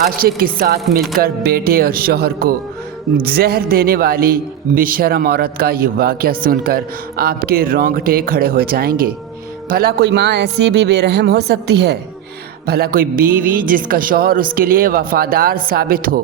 आशिक के साथ मिलकर बेटे और शौहर को जहर देने वाली बेशर्म औरत का ये वाक़या सुनकर आपके रोंगटे खड़े हो जाएंगे। भला कोई माँ ऐसी भी बेरहम हो सकती है? भला कोई बीवी जिसका शौहर उसके लिए वफादार साबित हो,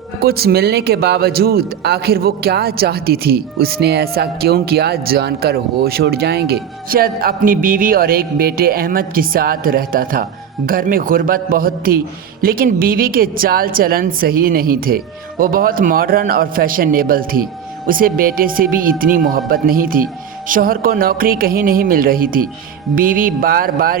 कुछ मिलने के बावजूद आखिर वो क्या चाहती थी, उसने ऐसा क्यों किया, जानकर होश उड़ जाएंगे। शायद अपनी बीवी और एक बेटे अहमद के साथ रहता था। घर में गुर्बत बहुत थी, लेकिन बीवी के चाल चलन सही नहीं थे। वो बहुत मॉडर्न और फैशनेबल थी। उसे बेटे से भी इतनी मोहब्बत नहीं थी। शौहर को नौकरी कहीं नहीं मिल रही थी। बीवी बार बार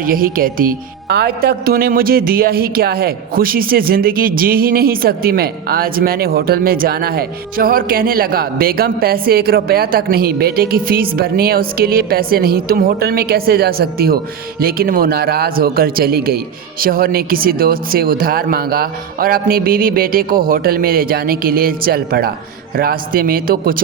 यही कहती, आज तक तूने मुझे दिया ही क्या है, खुशी से ज़िंदगी जी ही नहीं सकती मैं, आज मैंने होटल में जाना है। शौहर कहने लगा, बेगम पैसे 1 रुपया तक नहीं, बेटे की फ़ीस भरनी है, उसके लिए पैसे नहीं, तुम होटल में कैसे जा सकती हो। लेकिन वो नाराज़ होकर चली गई। शौहर ने किसी दोस्त से उधार मांगा और अपनी बीवी बेटे को होटल में ले जाने के लिए चल पड़ा। रास्ते में तो कुछ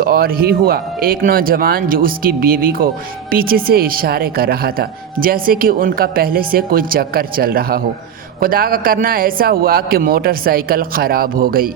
और ही हुआ। एक नौजवान जो उसकी बीवी को पीछे से इशारे कर रहा था, जैसे कि उनका पहले से कोई चक्कर चल रहा हो। खुदा का करना ऐसा हुआ कि मोटरसाइकिल ख़राब हो गई।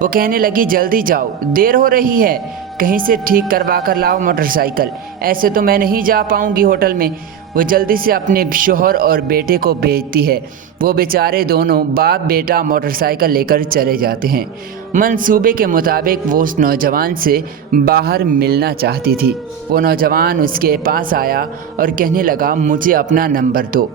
वो कहने लगी, जल्दी जाओ, देर हो रही है, कहीं से ठीक करवा कर लाओ मोटरसाइकिल, ऐसे तो मैं नहीं जा पाऊंगी होटल में। वो जल्दी से अपने शौहर और बेटे को भेजती है। वो बेचारे दोनों बाप बेटा मोटरसाइकिल लेकर चले जाते हैं। मंसूबे के मुताबिक वो उस नौजवान से बाहर मिलना चाहती थी। वो नौजवान उसके पास आया और कहने लगा, मुझे अपना नंबर दो।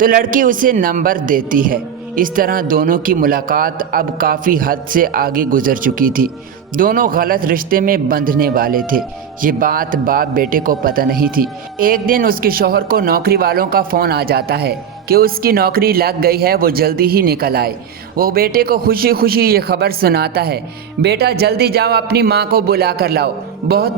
तो लड़की उसे नंबर देती है। इस तरह दोनों की मुलाकात अब काफ़ी हद से आगे गुजर चुकी थी। दोनों गलत रिश्ते में बंधने वाले थे। ये बात बाप बेटे को पता नहीं थी। एक दिन उसके शौहर को नौकरी वालों का फ़ोन आ जाता है कि उसकी नौकरी लग गई है, वो जल्दी ही निकल आए। वो बेटे को खुशी खुशी ये खबर सुनाता है, बेटा जल्दी जाओ, अपनी माँ को बुला कर लाओ, बहुत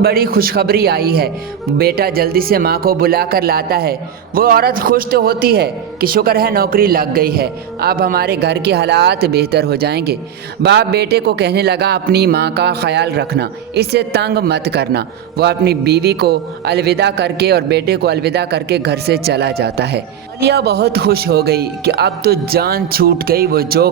बड़ी खुशखबरी आई है। बेटा जल्दी से माँ को बुला कर लाता है। वो औरत खुश तो होती है कि शुक्र है नौकरी लग गई है, अब हमारे घर के हालात बेहतर हो जाएंगे। बाप बेटे को कहने लगा, अपनी माँ का ख्याल रखना, इससे तंग मत करना। वो अपनी बीवी को अलविदा करके और बेटे को अलविदा करके घर से चला जाता है। आलिया बहुत खुश हो गई कि अब तो जान छूट गई, वो जो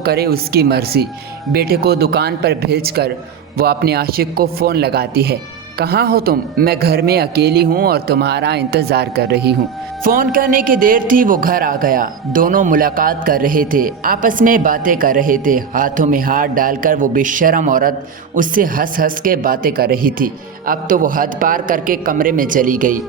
करे उसकी मर्जी। बेटे को दुकान पर भेजकर वो अपने आशिक को फ़ोन लगाती है, कहाँ हो तुम? मैं घर में अकेली हूँ और तुम्हारा इंतज़ार कर रही हूँ। फ़ोन करने की देर थी, वो घर आ गया। दोनों मुलाकात कर रहे थे, आपस में बातें कर रहे थे। हाथों में हाथ डालकर वो बेशर्म औरत उससे हंस हंस के बातें कर रही थी। अब तो वो हद पार करके कमरे में चली गई।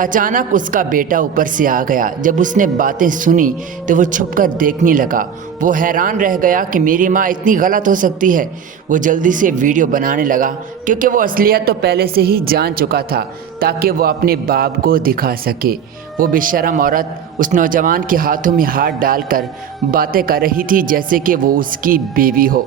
अचानक उसका बेटा ऊपर से आ गया। जब उसने बातें सुनी तो वो छुपकर देखने लगा। वो हैरान रह गया कि मेरी माँ इतनी गलत हो सकती है। वो जल्दी से वीडियो बनाने लगा, क्योंकि वो असलियत तो पहले से ही जान चुका था, ताकि वो अपने बाप को दिखा सके। वो बेशर्म औरत उस नौजवान के हाथों में हाथ डालकर बातें कर रही थी जैसे कि वो उसकी बीवी हो,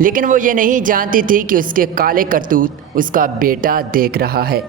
लेकिन वो ये नहीं जानती थी कि उसके काले करतूत उसका बेटा देख रहा है।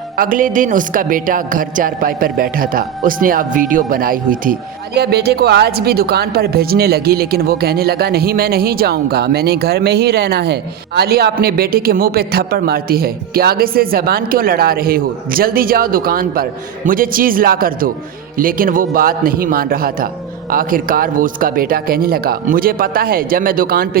अगले दिन उसका बेटा घर चारपाई पर बैठा था। उसने अब वीडियो बनाई हुई थी। आलिया बेटे को आज भी दुकान पर भेजने लगी, लेकिन वो कहने लगा, नहीं मैं नहीं जाऊंगा, मैंने घर में ही रहना है। आलिया अपने बेटे के मुंह पे थप्पड़ मारती है कि आगे से ज़बान क्यों लड़ा रहे हो, जल्दी जाओ दुकान पर, मुझे चीज़ ला कर दो। लेकिन वो बात नहीं मान रहा था। आखिरकार वो उसका बेटा कहने लगा, मुझे पता है जब मैं दुकान पे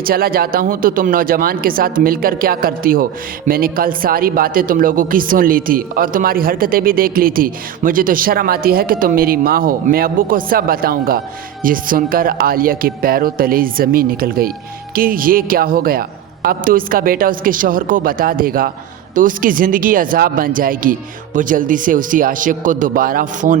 चला जाता हूँ तो तुम नौजवान के साथ मिलकर क्या करती हो। मैंने कल सारी बातें तुम लोगों की सुन ली थी और तुम्हारी हरकतें भी देख ली थी। मुझे तो शर्म आती है कि तुम मेरी माँ हो, मैं अब्बू को सब बताऊँगा। ये सुनकर आलिया के पैरों तले ज़मीन निकल गई कि ये क्या हो गया। अब तो इसका बेटा उसके शौहर को बता देगा तो उसकी ज़िंदगी अजाब बन जाएगी। वो जल्दी से उसी आशिक को दोबारा फ़ोन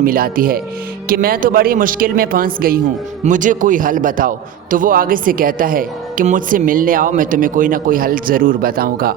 मिलाती है कि मैं तो बड़ी मुश्किल में फंस गई हूँ, मुझे कोई हल बताओ। तो वो आगे से कहता है कि मुझसे मिलने आओ, मैं तुम्हें कोई ना कोई हल ज़रूर बताऊँगा।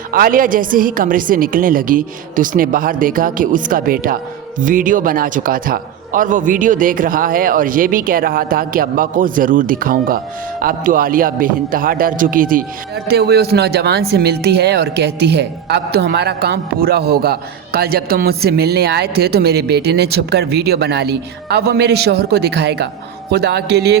आलिया जैसे ही कमरे से निकलने लगी तो उसने बाहर देखा कि उसका बेटा वीडियो बना चुका था और वो वीडियो देख रहा है और ये भी कह रहा था कि अब्बा को ज़रूर दिखाऊंगा। अब तो आलिया बेइंतहा डर चुकी थी। डरते हुए उस नौजवान से मिलती है और कहती है, अब तो हमारा काम पूरा होगा। कल जब तुम मुझसे मिलने आए थे तो मेरे बेटे ने छुपकर वीडियो बना ली, अब वो मेरे शौहर को दिखाएगा। खुदा के लिए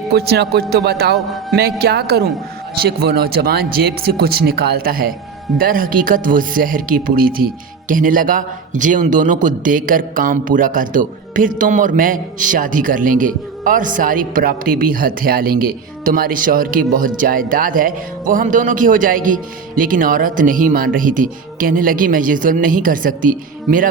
कुछ ना कुछ तो बताओ, मैं क्या करूँ। आशिक वो नौजवान जेब से कुछ निकालता है। दर हकीकत वो जहर की पुड़ी थी। कहने लगा, ये उन दोनों को देकर काम पूरा कर दो, फिर तुम और मैं शादी कर लेंगे। اور ساری پراپرٹی بھی ہتھیا لیں گے۔ تمہارے شوہر کی بہت جائیداد ہے، وہ ہم دونوں کی ہو جائے گی۔ لیکن عورت نہیں مان رہی تھی، کہنے لگی میں یہ ظلم نہیں کر سکتی، میرا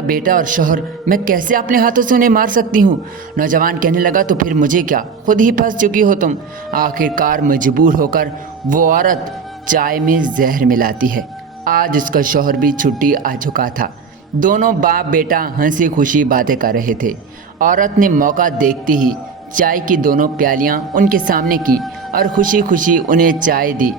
بیٹا اور شوہر، میں کیسے اپنے ہاتھوں سے انہیں مار سکتی ہوں؟ نوجوان کہنے لگا تو پھر مجھے کیا، خود ہی پھنس چکی ہو تم۔ آخر کار مجبور ہو کر وہ عورت چائے میں زہر ملاتی ہے۔ آج اس کا شوہر بھی چھٹی آ چکا تھا۔ دونوں باپ بیٹا ہنسی خوشی باتیں کر رہے تھے۔ عورت نے موقع دیکھتی ہی چائے کی دونوں پیالیاں ان کے سامنے کی اور خوشی خوشی انہیں چائے دی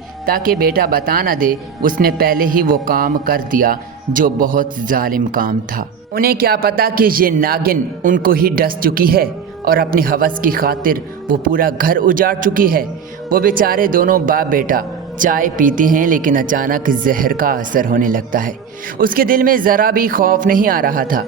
تاکہ بیٹا بتا نہ دے اس نے پہلے ہی وہ کام کر دیا جو بہت ظالم کام تھا۔ انہیں کیا پتا کہ یہ ناگن ان کو ہی ڈس چکی ہے اور اپنی ہوس کی خاطر وہ پورا گھر اجاڑ چکی ہے۔ وہ بیچارے دونوں باپ بیٹا چائے پیتے ہیں لیکن اچانک زہر کا اثر ہونے لگتا ہے۔ اس کے دل میں ذرا بھی خوف نہیں آ رہا تھا۔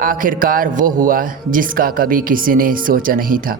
آخر کار وہ ہوا جس کا کبھی کسی نے سوچا نہیں تھا۔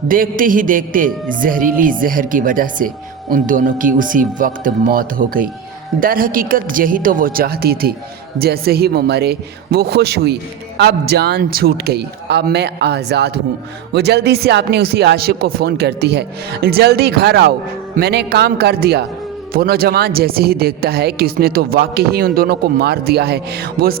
دیکھتے ہی دیکھتے زہریلی زہر کی وجہ سے ان دونوں کی اسی وقت موت ہو گئی۔ در حقیقت یہی تو وہ چاہتی تھی۔ جیسے ہی وہ مرے وہ خوش ہوئی، اب جان چھوٹ گئی، اب میں آزاد ہوں۔ وہ جلدی سے اپنے اسی عاشق کو فون کرتی ہے، جلدی گھر آؤ، میں نے کام کر دیا۔ وہ نوجوان جیسے ہی دیکھتا ہے کہ اس نے تو واقعی ہی ان دونوں کو مار دیا ہے، وہ اس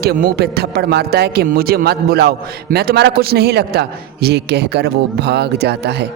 کے منہ پہ تھپڑ مارتا ہے کہ مجھے مت بلاؤ، میں تمہارا کچھ نہیں لگتا، یہ کہہ کر وہ بھاگ جاتا ہے۔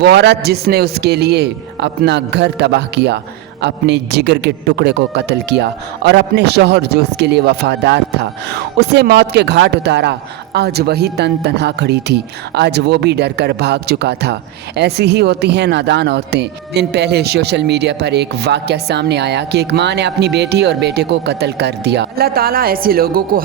وہ عورت جس نے اس کے لیے اپنا گھر تباہ کیا، اپنے جگر کے ٹکڑے کو قتل کیا اور اپنے شوہر جو اس کے لیے وفادار تھا اسے موت کے گھاٹ اتارا، آج وہی تنہا کھڑی تھی، آج وہ بھی ڈر کر بھاگ چکا تھا۔ ایسی ہی ہوتی ہیں نادان عورتیں۔ دن پہلے سوشل میڈیا پر ایک واقعہ سامنے آیا کہ ایک ماں نے اپنی بیٹی اور بیٹے کو قتل کر دیا۔ اللہ تعالیٰ ایسے لوگوں کو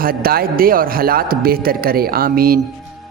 ہدایت دے اور حالات بہتر کرے، آمین۔